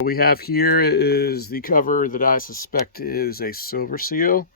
What we have here is the cover that I suspect is a silver seal,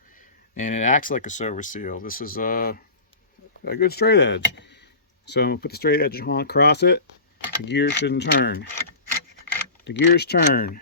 and it acts like a silver seal. This is a good straight edge. So I'm going to put the straight edge on across it. The gears shouldn't turn. The gears turn.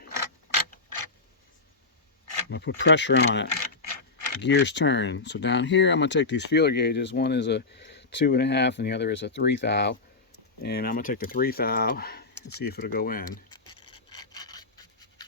I'm going to put pressure on it. The gears turn. So down here I'm going to take these feeler gauges. One is a 2.5 and the other is a 3 thou. And I'm going to take the 3 thou and see if it'll go in.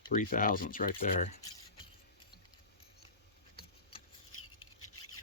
3 thousandths right there.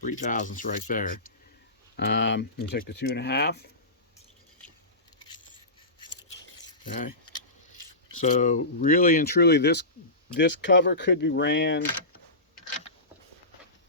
3 thousandths right there. I'm going to take the 2.5. Okay. So really and truly this cover could be ran,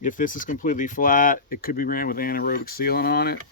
if this is completely flat, it could be ran with anaerobic sealant on it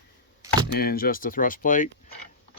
and just a thrust plate.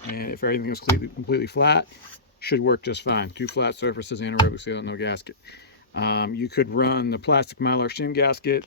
And if everything is completely flat, should work just fine. 2 flat surfaces, anaerobic sealant, no gasket. You could run the plastic Mylar shim gasket,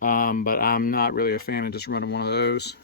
but I'm not really a fan of just running one of those.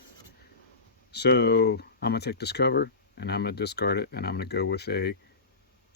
So I'm going to take this cover and I'm going to discard it, and I'm going to go with a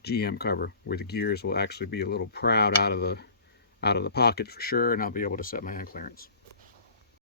GM cover where the gears will actually be a little proud out of the pocket for sure, and I'll be able to set my hand clearance.